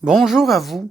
Bonjour à vous.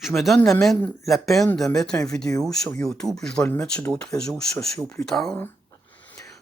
Je me donne la peine de mettre une vidéo sur YouTube, puis je vais le mettre sur d'autres réseaux sociaux plus tard,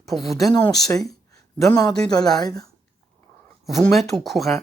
pour vous dénoncer, demander de l'aide, vous mettre au courant.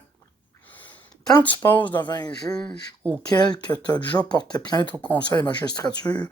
Quand tu passes devant un juge auquel tu as déjà porté plainte au conseil de magistrature,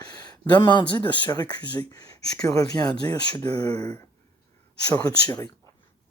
demandez de se récuser. Ce qui revient à dire, c'est de se retirer.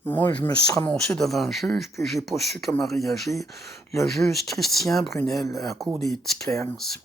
Moi, je me suis ramassé devant un juge, puis j'ai pas su comment réagir. Le juge Christian Brunel, à cause des petites créances.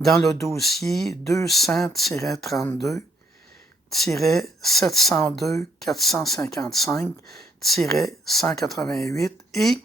Dans le dossier 200-32-455-188 et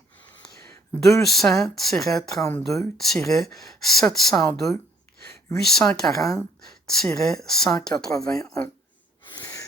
200-32-702-840-181.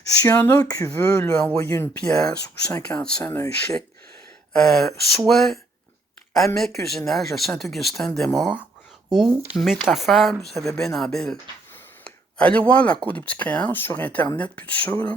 S'il y en a qui veulent lui envoyer une pièce ou 50 cents, un chèque, soit à mes cuisinages à Saint-Augustin-des-Morts ou Métafable, vous avez bien en belle. Allez voir la Cour des petites créances sur Internet, puis tout ça, là.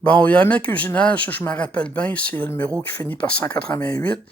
Bon, il y a mes cuisinages, ça, je me rappelle bien, c'est le numéro qui finit par 188,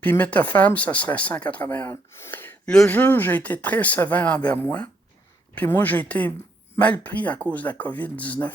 puis Métafable, ça serait 181. Le juge a été très sévère envers moi, puis moi, j'ai été mal pris à cause de la COVID-19.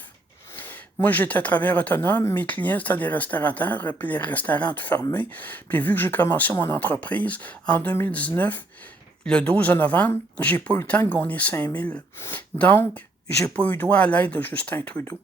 Moi, j'étais travailleur autonome, mes clients, c'était des restaurateurs, puis les restaurants tout fermés. Puis vu que j'ai commencé mon entreprise en 2019, le 12 novembre, j'ai pas eu le temps de gagner 5000. Donc, j'ai pas eu droit à l'aide de Justin Trudeau.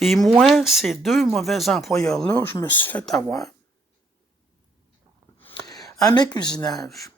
Et moi, ces deux mauvais employeurs-là, je me suis fait avoir. À mes cuisinages,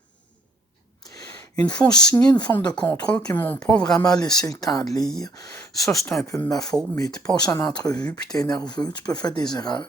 ils font signer une forme de contrat qu'ils m'ont pas vraiment laissé le temps de lire. Ça, c'est un peu de ma faute, mais tu passes en entrevue, puis t'es nerveux, tu peux faire des erreurs.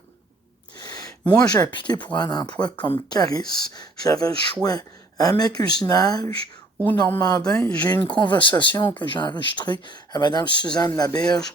Moi, j'ai appliqué pour un emploi comme cariste. J'avais le choix à mes cuisinages ou Normandin. J'ai une conversation que j'ai enregistrée à Mme Suzanne Laberge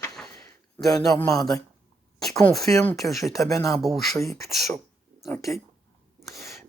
de Normandin qui confirme que j'étais bien embauché puis tout ça. OK?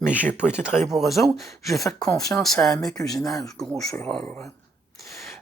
Mais j'ai pas été travailler pour eux autres. J'ai fait confiance à mes cuisinages. Grosse erreur. Hein?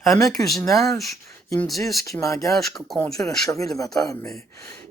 À mes cuisinages, ils me disent qu'ils m'engagent pour conduire un chariot élévateur, mais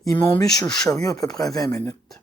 ils m'ont mis sur le chariot à peu près 20 minutes.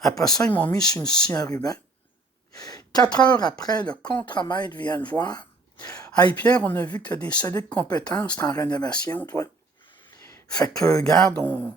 Après ça, ils m'ont mis sur une scie en ruban. 4 heures après, le contremaître vient me voir. Hey Pierre, on a vu que tu as des solides compétences en rénovation, toi. Fait que, regarde, on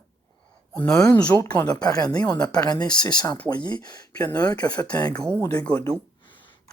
a un, nous autres, qu'on a parrainé. On a parrainé 6 employés. Puis il y en a un qui a fait un gros dégât d'eau.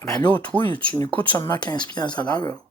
Ben là, toi, tu nous coûtes seulement 15 piastres à l'heure.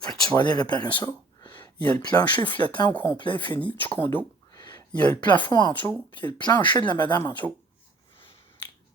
Fait que tu vas aller réparer ça. Il y a le plancher flottant au complet fini du condo. Il y a le plafond en dessous, puis il y a le plancher de la madame en dessous.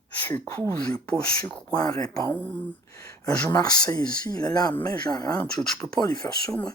Ce coup, j'ai pas su quoi répondre. Je me ressaisis. Le lendemain, j'en rentre. Je peux pas aller faire ça, moi.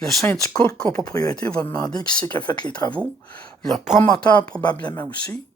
Le syndicat de copropriété va demander qui c'est qui a fait les travaux. Le promoteur, probablement aussi.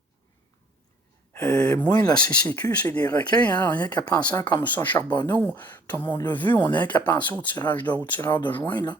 Moi, la CCQ, c'est des requins, hein. On n'a qu'à penser comme ça, Charbonneau. Tout le monde l'a vu. On n'a qu'à penser au tireur de joint, là,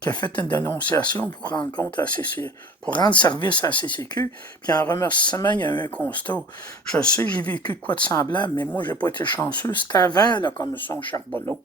qui a fait une dénonciation pour rendre compte à pour rendre service à la CCQ. Puis en remerciement, il y a eu un constat. Je sais, j'ai vécu de quoi de semblable, mais moi, j'ai pas été chanceux. C'était avant la commission Charbonneau.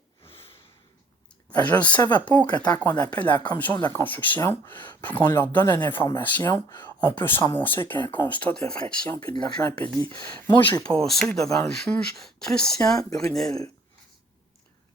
Fait que je ne savais pas que tant qu'on appelle à la commission de la construction pour qu'on leur donne une information, on peut s'annoncer qu'un constat d'infraction puis de l'argent payé. Moi, j'ai passé devant le juge Christian Brunel.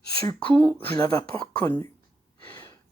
Ce coup, je ne l'avais pas reconnu.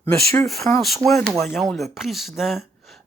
Monsieur François Doyon, le président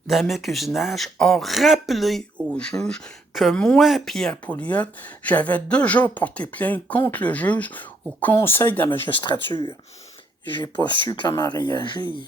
d'Amet Cuisinage, a rappelé au juge que moi, Pierre Pouliot, j'avais déjà porté plainte contre le juge au Conseil de la magistrature. J'ai pas su comment réagir.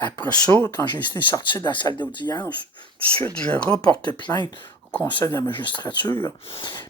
Après ça, quand j'ai été sorti de la salle d'audience, tout de suite, j'ai reporté plainte au Conseil de la magistrature.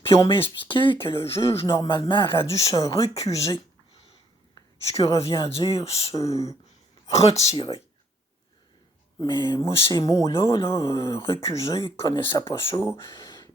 Puis on m'a expliqué que le juge, normalement, aurait dû se recuser. Ce qui revient à dire se retirer. Mais moi, ces mots-là, recuser, je ne connaissais pas ça.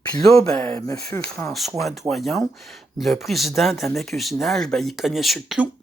Puis là, ben, M. François Doyon, le président d'Amet Cuisinage, ben, il connaissait le clou.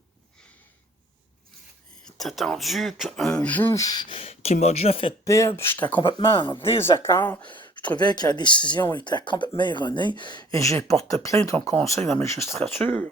C'est attendu qu'un juge qui m'a déjà fait perdre, j'étais complètement en désaccord. Je trouvais que la décision était complètement erronée et j'ai porté plainte au conseil de la magistrature.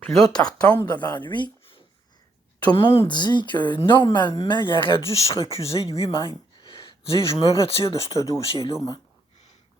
Puis là, tu retombes devant lui. Tout le monde dit que normalement, il aurait dû se recuser lui-même. Il dit, je me retire de ce dossier-là, moi.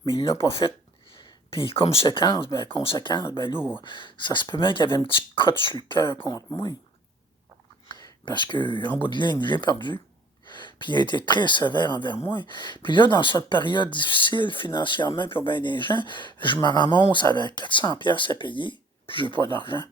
Mais il l'a pas fait. Puis conséquence, ben là, ça se peut bien qu'il y avait un petit cote sur le cœur contre moi. Parce que, en bout de ligne, j'ai perdu. Puis il a été très sévère envers moi. Puis là, dans cette période difficile financièrement pour bien des gens, je me ramasse avec 400 pièces à payer, puis j'ai pas d'argent.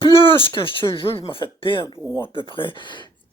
Plus que ce juge m'a fait perdre, ou à peu près,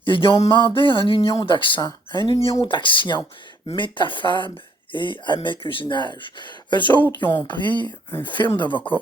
ils ont demandé une union d'accent, une union d'action, Métafab et Amec Usinage. Eux autres, ils ont pris une firme d'avocats.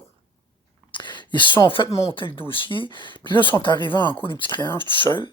Ils se sont fait monter le dossier, puis là, ils sont arrivés en cours des petites créances tout seuls,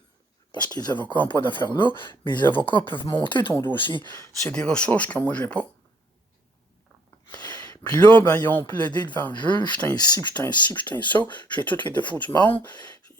parce que les avocats n'ont pas d'affaires là, mais les avocats peuvent monter ton dossier. C'est des ressources que moi, j'ai pas. Puis là, ben, ils ont plaidé devant le juge, j'étais ainsi, puis j'étais ainsi, puis j'étais ça, j'ai tous les défauts du monde.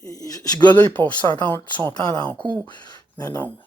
Ce gars-là, il passe son temps dans le cours. Non, non.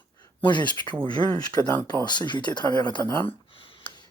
Moi, j'ai expliqué au juge que dans le passé, j'ai été travailleur autonome,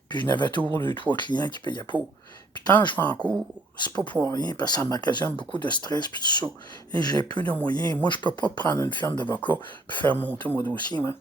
puis je n'avais toujours 2-3 clients qui payaient pas. Puis quand je vais en cours, c'est pas pour rien, parce que ça m'occasionne beaucoup de stress, puis tout ça. Et j'ai peu de moyens. Moi, je peux pas prendre une firme d'avocat puis faire monter mon dossier, moi.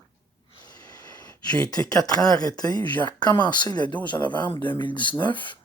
J'ai été 4 ans arrêté. J'ai recommencé le 12 novembre 2019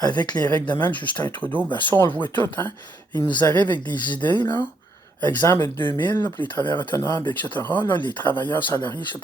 avec les règlements de Justin Trudeau. Ben ça, on le voit tout, hein. Il nous arrive avec des idées, là. Exemple, 2000, là, pour les travailleurs autonomes, etc., là, les travailleurs salariés, etc.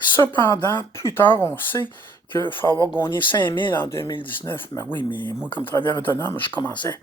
Cependant, plus tard, on sait qu'il faut avoir gagné 5000 en 2019. Ben oui, mais moi, comme travailleur autonome, je commençais.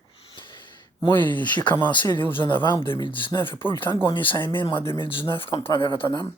Moi, j'ai commencé le 12 novembre 2019. J'ai pas eu le temps de gagner 5000 en 2019 comme travailleur autonome.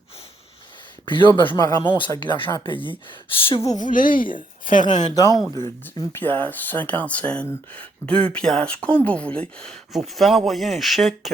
Puis là, ben, je me ramasse avec de l'argent à payer. Si vous voulez faire un don de 1 pièce, 50 cents, 2 pièces, comme vous voulez, vous pouvez envoyer un chèque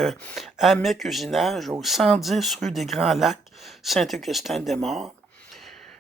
à Mec Usinage au 110 rue des Grands Lacs, Saint-Augustin-des-Maures.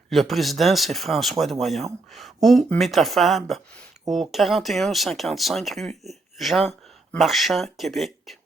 Le président, c'est François Doyon. Ou Métafab au 4155 rue Jean Marchand, Québec.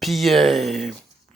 Puis,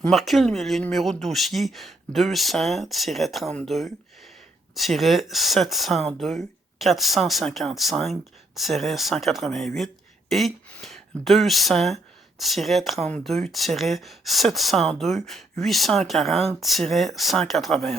marquez le numéro de dossier 200-32-702-455-188 et 200-32-702-840-181.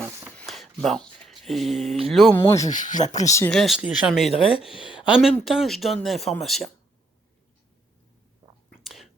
Bon. Et là, moi, j'apprécierais si les gens m'aideraient. En même temps, je donne l'information.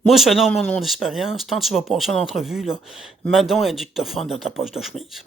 Moi, selon mon expérience, quand tu vas passer une entrevue, là, mets donc un dictaphone dans ta poche de chemise.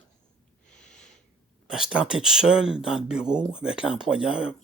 Parce que quand tu es tout seul dans le bureau avec l'employeur,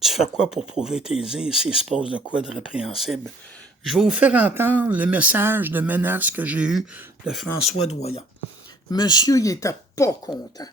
tu fais quoi pour prouver tes idées s'il se passe de quoi de répréhensible? Je vais vous faire entendre le message de menace que j'ai eu de François Doyon. Monsieur, il était pas content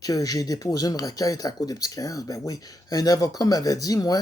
que j'ai déposé une requête à la Cour des petites créances. Ben oui, un avocat m'avait dit, moi,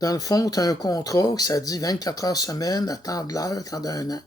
dans le fond, tu as un contrat que ça dit 24 heures semaine, à temps de l'heure, temps d'un an.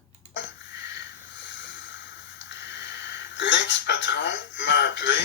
L'ex-patron m'a appelé.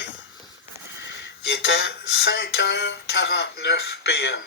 Il était 5h49 p.m.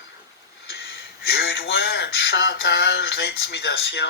Je dois du chantage, de l'intimidation.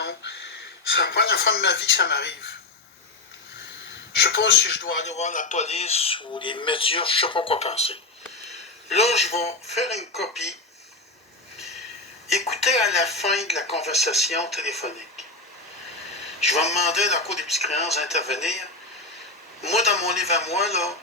C'est la première fois de ma vie que ça m'arrive. Je sais pas si je dois aller voir la police ou les médias, je sais pas quoi penser. Là, je vais faire une copie. Écoutez à la fin de la conversation téléphonique. Je vais demander à la Cour des petites créances d'intervenir. Moi, dans mon livre à moi, là,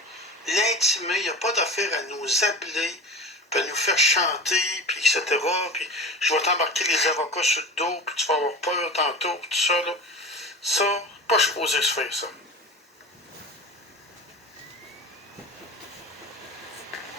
l'intimé, il n'y a pas d'affaire à nous appeler, puis à nous faire chanter, puis etc. Puis je vais t'embarquer les avocats sur le dos, puis tu vas avoir peur tantôt, puis tout ça, là. Ça, pas supposé se faire, ça.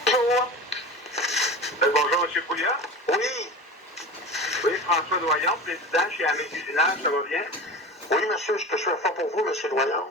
Bonjour. Bonjour, M. Pouliot. Oui. Oui, François Doyon, président chez Amec Usinage, ça va bien? Oui, monsieur, je peux faire fort pour vous, monsieur Doyon.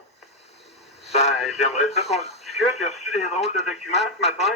Ben, j'aimerais ça qu'on discute. J'ai reçu des drôles de documents ce matin.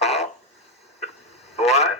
Ah. Ouais.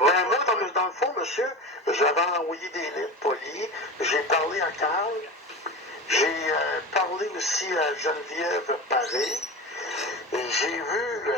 Ben, moi, dans le fond, monsieur, j'avais envoyé des lettres polies, j'ai parlé à Carl, j'ai parlé aussi à Geneviève Paré, et j'ai vu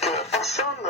que personne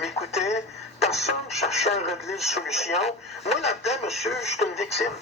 m'écoutait, personne cherchait à régler une solution. Moi, là-dedans, monsieur, je suis une victime.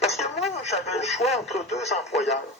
Parce que moi, j'avais le choix entre deux employeurs.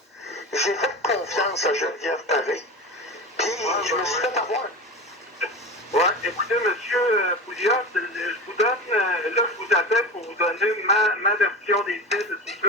J'ai fait confiance à Geneviève Paré, puis je me suis fait avoir. Ouais, écoutez, M. Pouliot, je vous donne, là, je vous appelle pour vous donner ma version des faits de tout ça.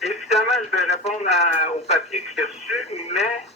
Évidemment, je vais répondre au papier que j'ai reçu, mais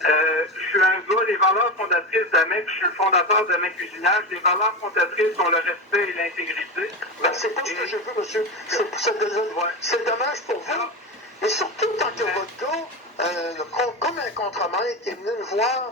je suis un gars, les valeurs fondatrices d'AMEC, je suis le fondateur d'AMEC Usinage, les valeurs fondatrices sont le respect et l'intégrité. Ben, c'est pas ce que je veux, monsieur. C'est dommage pour vous. Mais surtout quand il y a votre gars, comme un contremaître, qui est venu me voir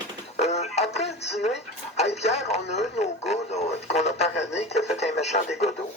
après le dîner. Hey Pierre, on a un de nos gars là, qu'on a parrainé qui a fait un méchant dégât d'eau.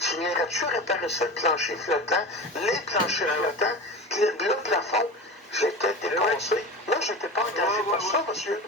Tu viendrais-tu réparer ça, le plancher flottant, les planchers flottants, le plafond? J'étais dépassé. Moi, je n'étais pas engagé pour ça, monsieur.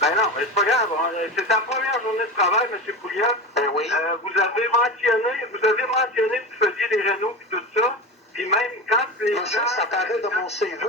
Ben non, mais c'est pas grave. C'est ta première journée de travail, M. Pouliot. Ben oui. Vous avez mentionné que vous faisiez des rénaux et tout ça. Puis même quand les monsieur, gens... ça apparaît dans mon CV.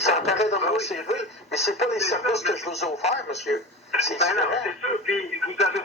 Ça apparaît dans mon CV. Mais c'est pas les services ça, que je vous ai offerts, monsieur. C'est ben non, différent. c'est sûr. Puis vous avez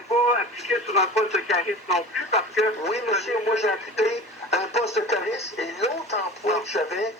pas appliqué sur un poste de charisme non plus parce que... Oui, monsieur, moi j'ai appliqué un poste de charisme et l'autre emploi que j'avais,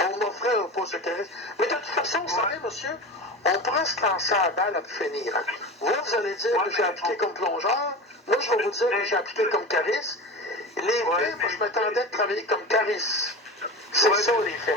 on m'offrait un poste de charisme. Mais de toute façon, vous savez, monsieur, on pourrait se lancer à la balle à finir. Hein. Vous allez dire que j'ai appliqué comme plongeur. Moi, je vais vous dire que j'ai appliqué comme charisme. Les faits, moi, je m'attendais à travailler comme charisme. C'est ça, les faits.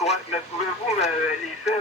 Oui, mais pouvez-vous, les faits,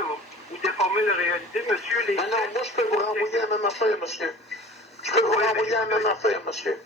vous déformer la réalité, monsieur? Non, moi, je peux vous renvoyer la même affaire, monsieur. Je peux vous renvoyer la même affaire, monsieur.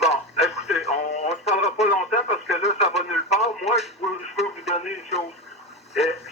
Bon, écoutez, on ne se parlera pas longtemps parce que là, ça va nulle part. Moi, je peux vous donner une chose.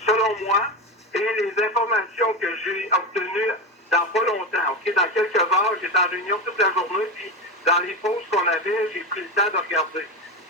Selon moi, et les informations que j'ai obtenues dans pas longtemps, OK, dans quelques heures, j'étais en réunion toute la journée, puis dans les pauses qu'on avait, j'ai pris le temps de regarder.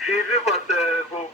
J'ai vu vos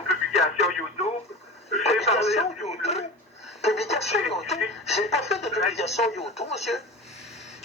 publications YouTube. J'ai parlé à YouTube? Publication YouTube? J'ai pas fait de publication YouTube, monsieur.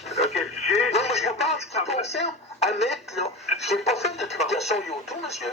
OK, non, mais je vous parle ce qui concerne AMEC, là. J'ai pas fait de publication YouTube, monsieur.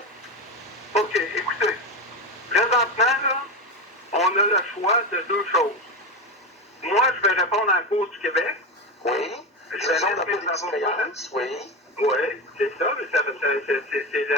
OK, écoutez. Présentement, là, on a le choix de deux choses. Moi, je vais répondre à la Cour du Québec. Oui. Je vais mettre mes avocats. Oui. Oui, c'est ça. Mais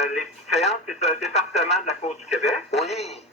les petites créances, c'est un département de la Cour du Québec. Oui.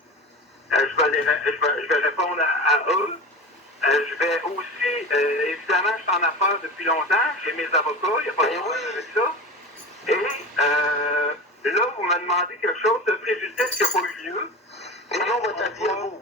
Je vais répondre à eux. Je vais aussi, évidemment, je suis en affaires depuis longtemps. J'ai mes avocats, il n'y a pas de problème avec ça. Et là, vous me demandez quelque chose de préjudice qui n'a pas eu lieu. Selon votre avis à vous.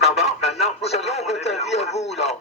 Pardon? Ben non. Selon votre avis à vous, là.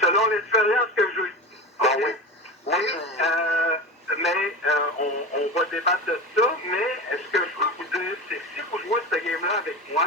Selon l'expérience que j'ai. Ah oui. Oui. Mais on va débattre de ça. Mais ce que je veux vous dire, c'est que si vous jouez cette game-là avec moi,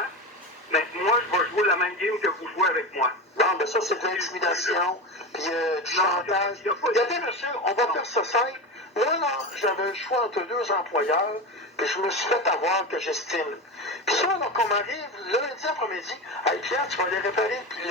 mais moi, je vais jouer la même game que vous jouez avec moi. Non, mais ça, c'est de l'intimidation, puis du chantage. Regardez, monsieur, on va faire ça simple. Moi, là, j'avais le choix entre deux employeurs que je me suis fait avoir, que j'estime. Puis ça, là, qu'on m'arrive lundi après-midi, « Hey Pierre, tu vas les réparer, puis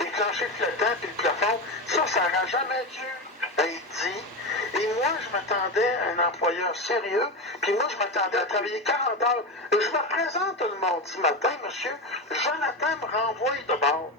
les planchers flottants, puis le plafond. » Ça n'aurait jamais dû être dit. Et moi, je m'attendais à un employeur sérieux, puis moi, je m'attendais à travailler 40 heures. Je me présente le mardi matin, monsieur, Jonathan me renvoie de bord.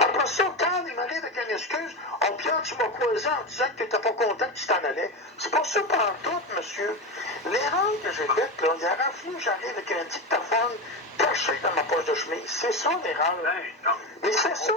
Après ça, quand il m'arrive avec une excuse, « Oh Pierre, tu m'as croisé en disant que tu n'étais pas content que tu t'en allais. » C'est pas ça pantoute, monsieur. L'erreur que j'ai faite, là, il aurait fallu que j'arrive avec un dictaphone caché dans ma poche de chemise. C'est ça l'erreur. Mais c'est ça,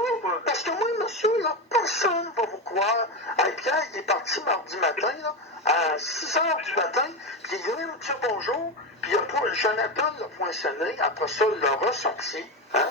parce que moi, monsieur, là, personne ne va vous croire. Hey, Pierre, il est parti mardi matin, là, à 6 heures du matin, puis il est venu me dire bonjour, puis Jonathan l'a poinçonné, après ça, il l'a ressorti, hein.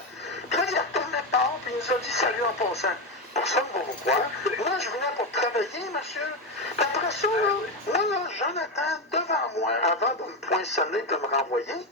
Puis là, il est retourné de bord, puis il nous a dit salut en passant. Personne ne va vous croire. Moi, je venais pour travailler, monsieur. Puis après ça, là, moi, là, Jonathan, devant moi, avant de me poinçonner, de me renvoyer,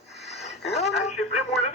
là, chez Prémouleux,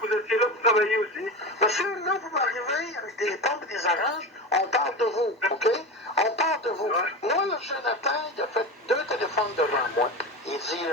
vous étiez là pour travailler aussi? Monsieur, là, vous m'arrivez avec des pompes et des oranges, on parle de vous, OK? On parle de vous. Moi, là, Jonathan, il a fait 2 téléphones devant moi. Il dit,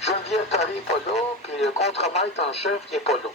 Geneviève Taré n'est pas là, puis le contremaître en chef, il n'est pas là.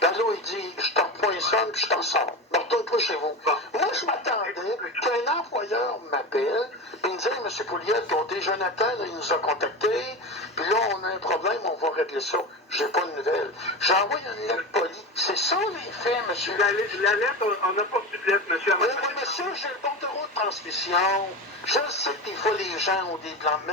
Ben là, il dit, je t'en poinçonne, puis je t'en sors. Retourne-toi chez vous. Moi, je m'attendais qu'un employeur m'appelle, puis il me dit, M. Pouliot, Jonathan, là, il nous a contactés, puis là, on a un problème, on va régler ça. J'ai pas de nouvelles. J'ai envoyé une lettre polie. C'est ça, les faits, monsieur. La lettre, on n'a pas reçu de lettre, monsieur. Oui, monsieur, j'ai le bordereau de transmission. Je sais que des fois, les gens ont des blancs de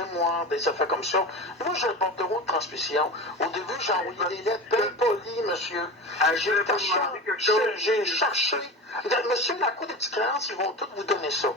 mémoire, des affaires comme ça. Moi, j'ai le bordereau de transmission. Au début, j'ai envoyé des lettres bien polies, monsieur. J'ai cherché. Monsieur, la Cour des créances, ils vont tous vous donner ça.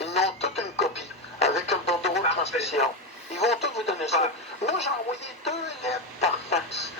Ils n'ont toute une copie avec un bordereau de transmission. Ils vont tous vous donner ça. Moi, j'ai envoyé 2 lettres par fax.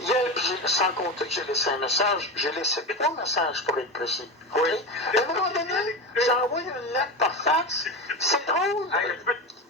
Hier, puis sans compter que j'ai laissé un message, j'ai laissé 3 messages pour être précis. Oui. À un moment donné, j'ai envoyé une lettre par fax. C'est drôle.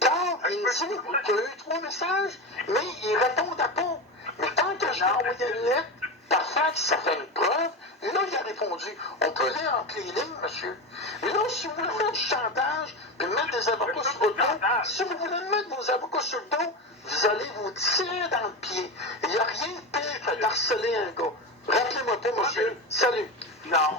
Quand il me dit qu'il y a eu 3 messages, mais il ne répondait pas. Mais tant que j'ai envoyé une lettre par fax, ça fait une preuve. Là, il a répondu. On peut lire entre les lignes, monsieur. Mais là, si vous voulez faire du chantage, puis mettre des avocats sur votre dos, si vous voulez mettre vos avocats sur le dos, vous allez vous tirer dans le pied. Il n'y a rien de pire que d'harceler un gars. Rappelez-moi pas, monsieur. Salut. Non.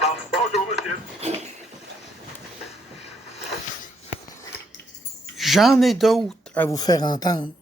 Bon, bonjour, monsieur. J'en ai d'autres à vous faire entendre.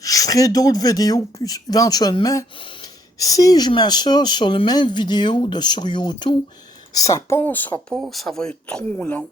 Je ferai d'autres vidéos éventuellement. Si je mets ça sur la même vidéo sur YouTube, ça passera pas, ça va être trop long.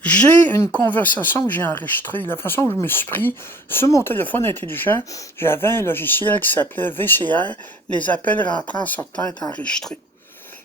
J'ai une conversation que j'ai enregistrée. La façon que je me suis pris, sur mon téléphone intelligent, j'avais un logiciel qui s'appelait VCR. Les appels rentrants sortants étaient enregistrés.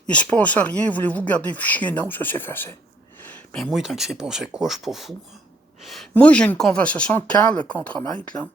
Il se passe rien, voulez-vous garder le fichier? Non, ça c'est facile. Mais moi, tant que c'est passé quoi, je suis pas fou. Hein. Moi, j'ai une conversation avec Carl, le contremaître, là.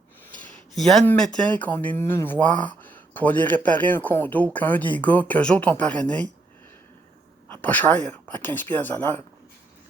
Il admettait qu'on est venu nous voir pour aller réparer un condo qu'un des gars qu'eux autres ont parrainé, pas cher, à 15 piastres à l'heure.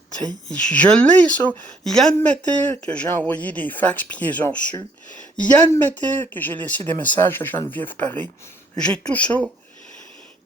T'sais, je l'ai, ça. Il admettait que j'ai envoyé des fax puis ils les ont reçus. Il admettait que j'ai laissé des messages à Geneviève Paré. J'ai tout ça.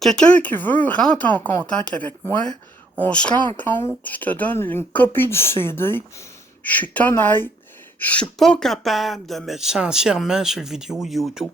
Quelqu'un qui veut rentre en contact avec moi, on se rencontre, je te donne une copie du CD, je suis honnête, je suis pas capable de mettre ça entièrement sur le vidéo YouTube.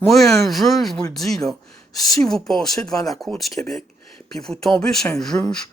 Moi, un juge, je vous le dis, là, si vous passez devant la Cour du Québec, puis vous tombez sur un juge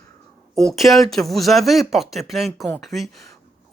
auquel que vous avez porté plainte contre lui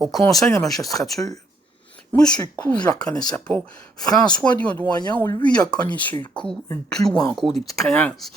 au Conseil de la magistrature, moi, sur le coup, je ne le reconnaissais pas. François Doyon, lui, il a cogné sur le coup, une clou en cours des petites créances.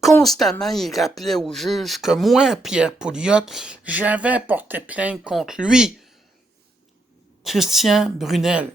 Constamment, il rappelait au juge que moi, Pierre Pouliot, j'avais porté plainte contre lui, Christian Brunel.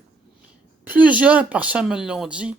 Plusieurs personnes me l'ont dit.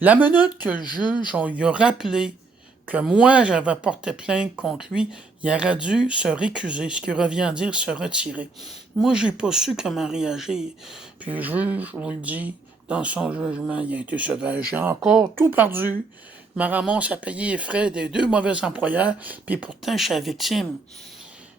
La minute que le juge, on lui a rappelé que moi, j'avais porté plainte contre lui, il aurait dû se récuser, ce qui revient à dire se retirer. Moi, j'ai pas su comment réagir. Puis le juge, je vous le dis, dans son jugement, il a été sauvage. J'ai encore tout perdu. Je me ramasse à payer les frais des 2 mauvais employeurs, puis pourtant, je suis la victime.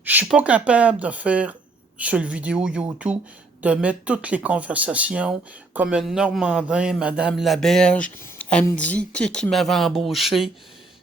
Je suis pas capable de faire sur le vidéo YouTube, de mettre toutes les conversations, comme un Normandin, Madame Laberge, elle me dit qui m'avait embauché.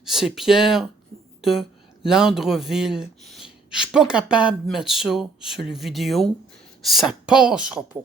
C'est Pierre de Landreville. Je suis pas capable de mettre ça sur le vidéo, ça passera pas.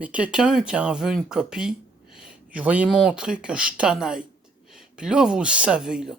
Mais quelqu'un qui en veut une copie, je vais lui montrer que je suis honnête. Puis là, vous le savez, là.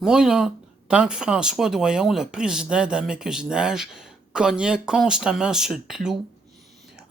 Moi, là, tant que François Doyon, le président d'Amec Usinage, cognait constamment sur le clou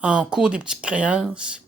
en cours des petites créances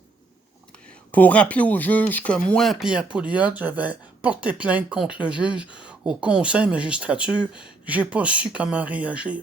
pour rappeler au juge que moi, Pierre Pouliot, j'avais porté plainte contre le juge au Conseil de magistrature, j'ai pas su comment réagir.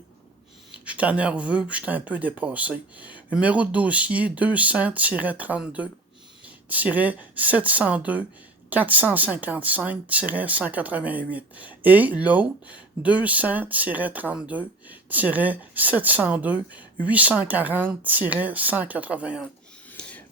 J'étais nerveux puis j'étais un peu dépassé. Numéro de dossier 200-32-702 455-188. Et l'autre, 200-32-702 840-181.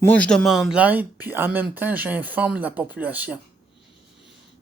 Moi, je demande l'aide, puis en même temps, j'informe la population.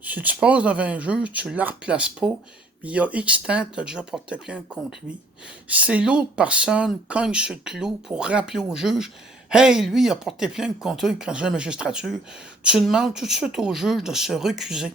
Si tu passes devant un juge, tu ne la replaces pas, puis il y a X temps, tu as déjà porté plainte contre lui. C'est l'autre personne cogne sur le clou pour rappeler au juge, hey, lui, il a porté plainte contre lui quand j'ai la magistrature. Tu demandes tout de suite au juge de se recuser.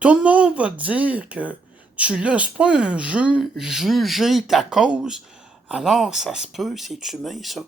Tout le monde va te dire que tu ne laisses pas un juge juger ta cause, alors ça se peut, c'est humain, ça,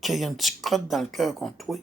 qu'il y ait une petite crotte dans le cœur contre toi.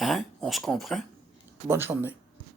Hein? On se comprend? Bonne journée.